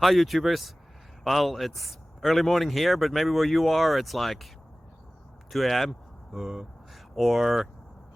Hi YouTubers. Well, it's early morning here, but maybe where you are it's like 2 a.m. Or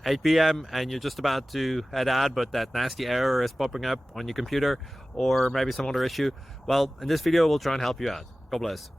8 p.m. and you're just about to head out, but that nasty error is popping up on your computer, or maybe some other issue. Well, in this video we'll try and help you out. God bless.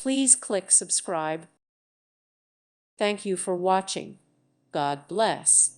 Please click subscribe. Thank you for watching. God bless.